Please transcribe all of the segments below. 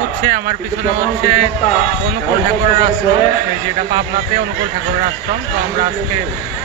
হচ্ছে আমার পিছনে হচ্ছে অনুকূল ঠাকুরের আশ্রম, এই যেটা পাবনাতে অনুকূল ঠাকুরের আশ্রম। তো আমরা আজকে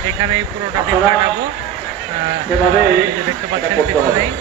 এখানেই পুরোটা দিন কাটাবো। দেখতে পাচ্ছেন পিছনেই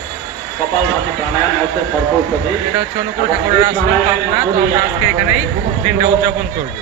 এটা হচ্ছে অনুকূল ঠাকুরের আশ্রম পাবনা। তো আমরা আজকে এখানেই দিনটা উদযাপন করবো।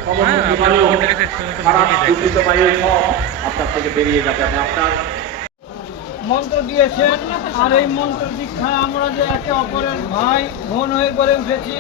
মন্ত্র দিয়েছেন, আর এই মন্ত্র দীক্ষা আমরা যে একে অপরের ভাই বোন হয়ে গড়ে উঠেছি,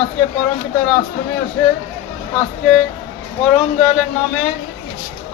আজকে পরম পিতার আশ্রমে এসে আজকে পরম দয়ালের নামে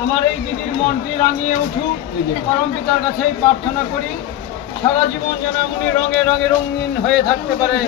আমার এই দিদির মনটি রাঙিয়ে উঠুক। পরম পিতার কাছেই প্রার্থনা করি সারা জীবন যেন উনি রঙে রঙে রঙিন হয়ে থাকতে পারে,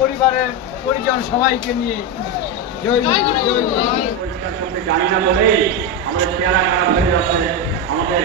পরিবারের পরিজন সবাইকে নিয়ে। জয় জয় জানি না বলেই আমাদের চেহারা খারাপ হয়ে যাচ্ছে, আমাদের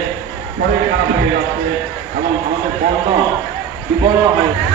শরীর খারাপ হয়ে যাচ্ছে এবং আমাদের বন্ধ বিপন্ন হয়ে যাচ্ছে।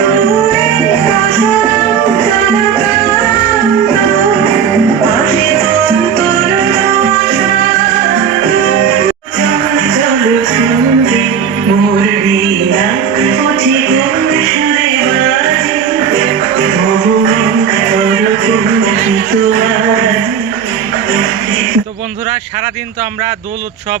তো বন্ধুরা, সারাদিন তো আমরা দোল উৎসব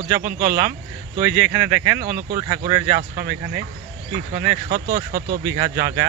উদযাপন করলাম। তো এই যে এখানে দেখেন অনুকূল ঠাকুরের যে আশ্রম, এখানে পিছনে শত শত বিঘা জায়গা,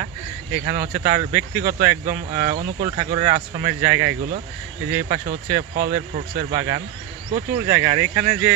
এখানে হচ্ছে তার ব্যক্তিগত একদম অনুকূল ঠাকুরের আশ্রমের জায়গা এগুলো। এই যে এই পাশে হচ্ছে ফলের ফ্রুটসের বাগান, প্রচুর জায়গা। আর এখানে যে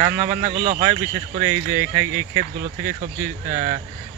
রান্নাবান্নাগুলো হয়, বিশেষ করে এই যে এই ক্ষেতগুলো থেকে সবজি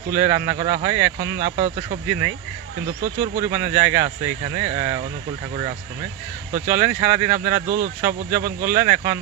তুলে রান্না করা হয়। এখন আপাতত সবজি নেই, কিন্তু প্রচুর পরিমাণে জায়গা আছে এখানে অনুকূল ঠাকুরের আশ্রমে। তো চলেন, সারাদিন আপনারা দোল উৎসব উদযাপন করলেন, এখন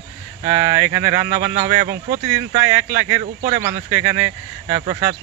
এখানে রান্না বান্না হবে এবং প্রতিদিন প্রায় 1 লাখের উপরে মানুষকে এখানে প্রসাদ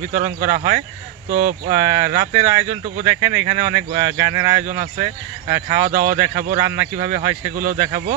বিতরণ করা হয়। তো রাতের আয়োজনটুকু দেখেন, এখানে অনেক গানের আয়োজন আছে, খাওয়া দাওয়া দেখাবো, রান্না কিভাবে হয় সেগুলোও দেখাবো।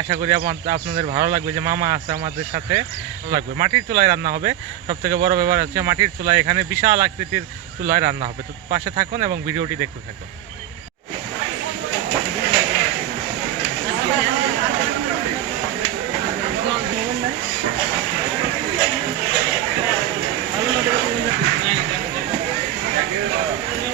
আশা করি আপনাদের ভালো লাগবে, যে মামা আছে আমাদের সাথে, ভালো লাগবে। মাটির চুলায় রান্না হবে, সবথেকে বড় ব্যাপার হচ্ছে মাটির চুলায়, এখানে বিশাল আকৃতির চুলায় রান্না হবে। তো পাশে থাকুন এবং ভিডিওটি দেখতে থাকুন।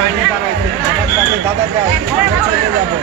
লাইনে দাঁড়াইছে আমার সাথে দাদা যাও আমরা চলে যাবো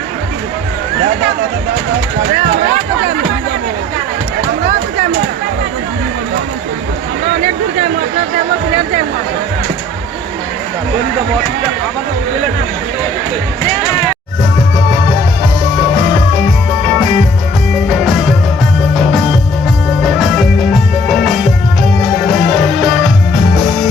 দাদা দাদা দাদা আমরা অনেক দূর যাবো আপনার যাবো প্লেয়ার যাবো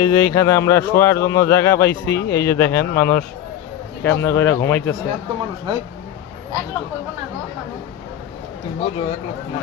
এই যে এখানে আমরা শোয়ার জন্য জায়গা পাইছি, এই যে দেখেন মানুষ কেমনে করে ঘুমাইতেছে।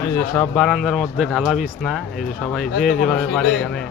এই যে সব বারান্দার মধ্যে ঢালা বিছনা, এই যে সবাই যে যেভাবে পারে এখানে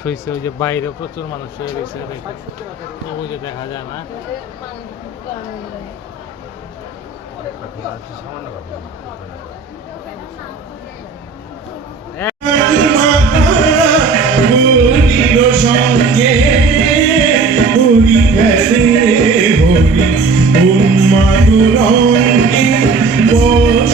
শুইছে। ওই যে বাইরে প্রচুর মানুষ শুয়ে রয়েছে, ওই যে দেখা যায় না।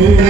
Oh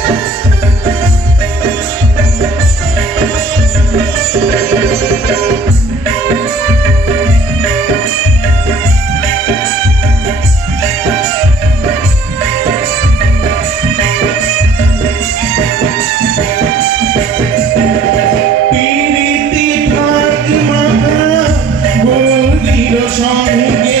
সঙ্গে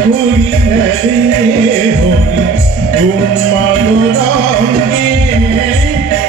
হরি হরে হরি উন্মাদ রঙ্গে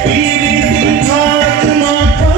প্রীতি ভাগ মাখা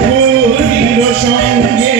হরির সঙ্গে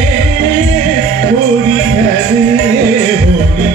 হরি হরে হরি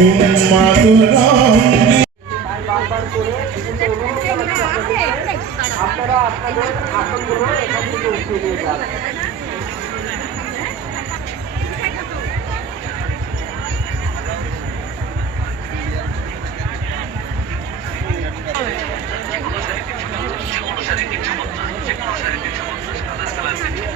উন্মাদ রঙ্গে। আপনারা আপনাদের আসনগুলো এখান থেকে উঠিয়ে নিয়ে যান।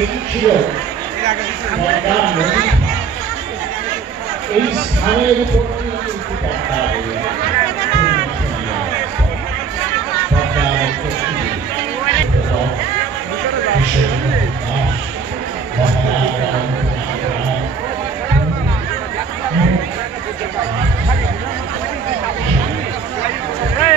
এটি ছিল এই স্থানের উপর কিন্তু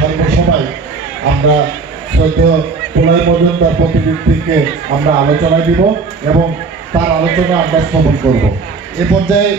ধর্মসভায় আমরা শ্রদ্ধেয় প্রলয় মজুমদার প্রতিনিধিকে আমরা আলোচনা দিব এবং তার আলোচনা আমরা শ্রবণ করব। এ পর্যায়ে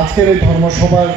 আজকের এই ধর্মসভার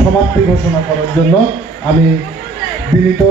সমাপ্তি ঘোষণা করার জন্য আমি বিনীত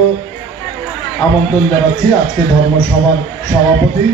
আমন্ত্রণ জানাচ্ছি আজকে ধর্মসভার সভাপতি